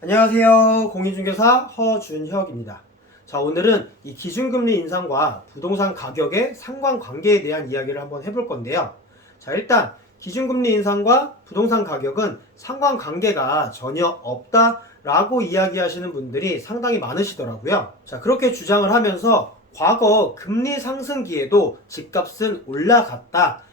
안녕하세요. 공인중개사 허준혁입니다. 자, 오늘은 이 기준금리 인상과 부동산 가격의 상관관계에 대한 이야기를 한번 해볼 건데요. 자, 일단 기준금리 인상과 부동산 가격은 상관관계가 전혀 없다라고 이야기하시는 분들이 상당히 많으시더라고요. 자, 그렇게 주장을 하면서 과거 금리 상승기에도 집값은 올라갔다.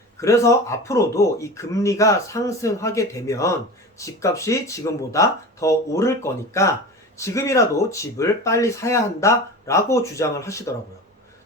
그래서 앞으로도 이 금리가 상승하게 되면 집값이 지금보다 더 오를 거니까 지금이라도 집을 빨리 사야 한다 라고 주장을 하시더라고요.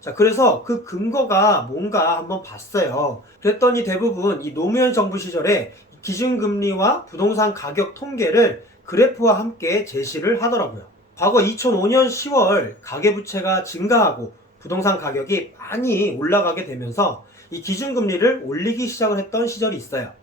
자, 그래서 그 근거가 뭔가 한번 봤어요. 그랬더니 대부분 이 노무현 정부 시절에 기준금리와 부동산 가격 통계를 그래프와 함께 제시를 하더라고요. 과거 2005년 10월 가계부채가 증가하고 부동산 가격이 많이 올라가게 되면서 이 기준금리를 올리기 시작을 했던 시절이 있어요.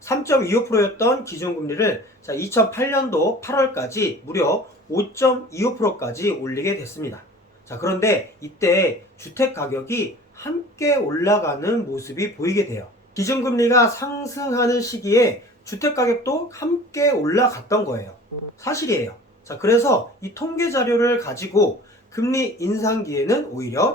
3.25%였던 기준금리를 2008년도 8월까지 무려 5.25%까지 올리게 됐습니다. 자, 그런데 이때 주택가격이 함께 올라가는 모습이 보이게 돼요. 기준금리가 상승하는 시기에 주택가격도 함께 올라갔던 거예요. 사실이에요. 자, 그래서 이 통계 자료를 가지고 금리 인상기에는 오히려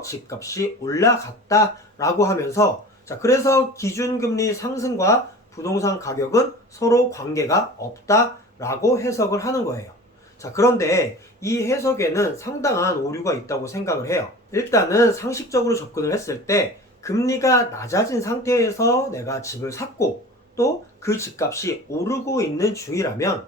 집값이 올라갔다라고 하면서 그래서 기준금리 상승과 부동산 가격은 서로 관계가 없다라고 해석을 하는 거예요. 자, 그런데 이 해석에는 상당한 오류가 있다고 생각을 해요. 일단은 상식적으로 접근을 했을 때 금리가 낮아진 상태에서 내가 집을 샀고 또 그 집값이 오르고 있는 중이라면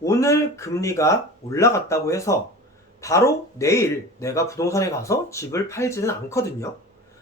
오늘 금리가 올라갔다고 해서 바로 내일 내가 부동산에 가서 집을 팔지는 않거든요.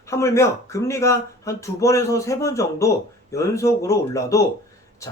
하물며 금리가 한 2번에서 3번 정도 연속으로 올라도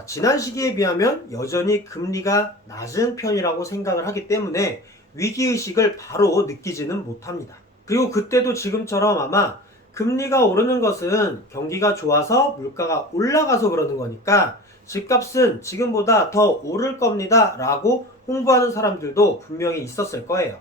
지난 시기에 비하면 여전히 금리가 낮은 편이라고 생각을 하기 때문에 위기의식을 바로 느끼지는 못합니다. 그리고 그때도 지금처럼 아마 금리가 오르는 것은 경기가 좋아서 물가가 올라가서 그러는 거니까 집값은 지금보다 더 오를 겁니다 라고 홍보하는 사람들도 분명히 있었을 거예요.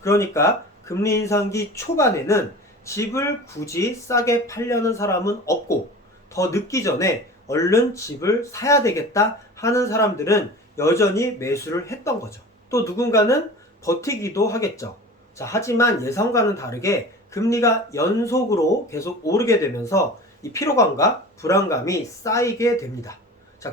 그러니까 금리 인상기 초반에는 집을 굳이 싸게 팔려는 사람은 없고 더 늦기 전에 얼른 집을 사야 되겠다 하는 사람들은 여전히 매수를 했던 거죠. 또 누군가는 버티기도 하겠죠. 자, 하지만 예상과는 다르게 금리가 연속으로 계속 오르게 되면서 이 피로감과 불안감이 쌓이게 됩니다. 자,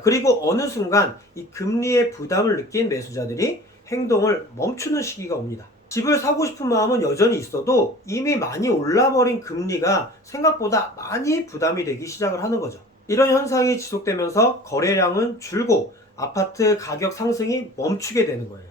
그리고 어느 순간 이 금리의 부담을 느낀 매수자들이 행동을 멈추는 시기가 옵니다. 집을 사고 싶은 마음은 여전히 있어도 이미 많이 올라버린 금리가 생각보다 많이 부담이 되기 시작을 하는 거죠. 이런 현상이 지속되면서 거래량은 줄고 아파트 가격 상승이 멈추게 되는 거예요.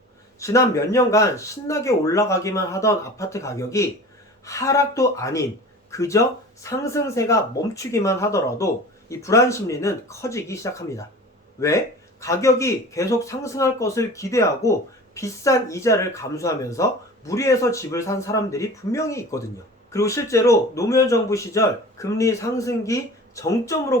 지난 몇 년간 신나게 올라가기만 하던 아파트 가격이 하락도 아닌 그저 상승세가 멈추기만 하더라도 이 불안 심리는 커지기 시작합니다. 왜? 가격이 계속 상승할 것을 기대하고 비싼 이자를 감수하면서 무리해서 집을 산 사람들이 분명히 있거든요. 그리고 실제로 노무현 정부 시절 금리 상승기 정점으로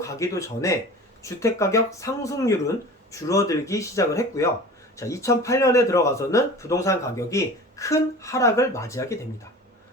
가기도 전에 주택가격 상승률은 줄어들기 시작을 했고요. 2008년에 들어가서는 부동산 가격이 큰 하락을 맞이하게 됩니다.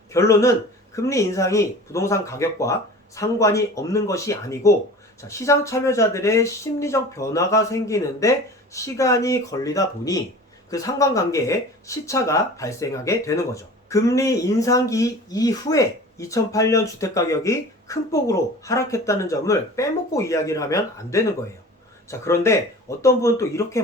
결론은 금리 인상이 부동산 가격과 상관이 없는 것이 아니고 시장 참여자들의 심리적 변화가 생기는데 시간이 걸리다 보니 그 상관관계에 시차가 발생하게 되는 거죠. 금리 인상기 이후에 2008년 주택가격이 큰 폭으로 하락했다는 점을 빼먹고 이야기를 하면 안 되는 거예요. 자, 그런데 어떤 분은 또 이렇게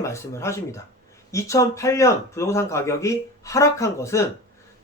말씀을 하십니다. 2008년 부동산 가격이 하락한 것은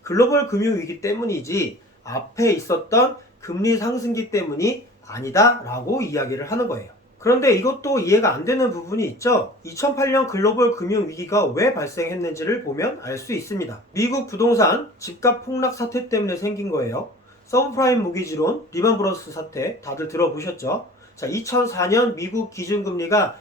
글로벌 금융위기 때문이지 앞에 있었던 금리 상승기 때문이 아니다 라고 이야기를 하는 거예요. 그런데 이것도 이해가 안 되는 부분이 있죠. 2008년 글로벌 금융위기가 왜 발생했는지를 보면 알 수 있습니다. 미국 부동산 집값 폭락 사태 때문에 생긴 거예요. 서브프라임 모기지론, 리먼브러스 사태 다들 들어보셨죠? 2004년 미국 기준금리가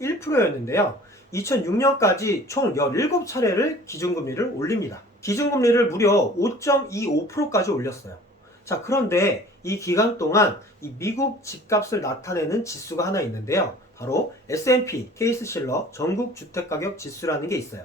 1%였는데요. 2006년까지 총 17차례를 기준금리를 올립니다. 기준금리를 무려 5.25%까지 올렸어요. 자, 그런데 이 기간 동안 이 미국 집값을 나타내는 지수가 하나 있는데요. 바로 S&P 케이스실러 전국 주택가격 지수라는 게 있어요.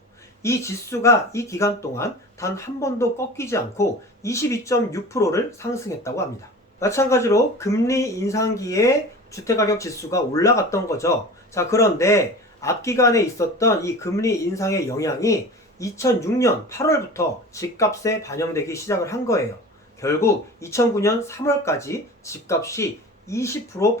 이 지수가 이 기간 동안 단 한 번도 꺾이지 않고 22.6%를 상승했다고 합니다. 마찬가지로 금리 인상기에 주택가격 지수가 올라갔던 거죠. 자, 그런데 앞 기간에 있었던 이 금리 인상의 영향이 2006년 8월부터 집값에 반영되기 시작을 한 거예요. 결국 2009년 3월까지 집값이 20%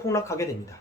폭락하게 됩니다.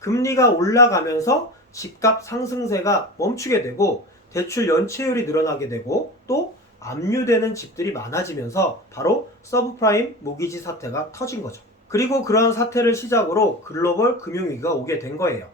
금리가 올라가면서 집값 상승세가 멈추게 되고 대출 연체율이 늘어나게 되고 또 압류되는 집들이 많아지면서 바로 서브프라임 모기지 사태가 터진 거죠. 그리고 그러한 사태를 시작으로 글로벌 금융위기가 오게 된 거예요.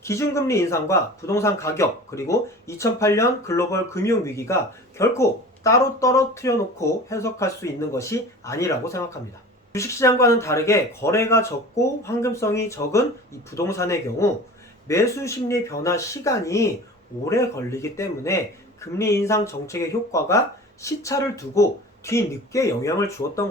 기준금리 인상과 부동산 가격 그리고 2008년 글로벌 금융위기가 결코 따로 떨어뜨려 놓고 해석할 수 있는 것이 아니라고 생각합니다. 주식시장과는 다르게 거래가 적고 황금성이 적은 이 부동산의 경우 매수 심리 변화 시간이 오래 걸리기 때문에 금리 인상 정책의 효과가 시차를 두고 뒤늦게 영향을 주었던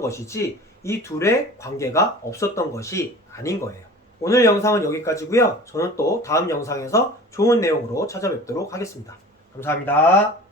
것이지 이 둘의 관계가 없었던 것이 아닌 거예요. 오늘 영상은 여기까지고요. 저는 또 다음 영상에서 좋은 내용으로 찾아뵙도록 하겠습니다. 감사합니다.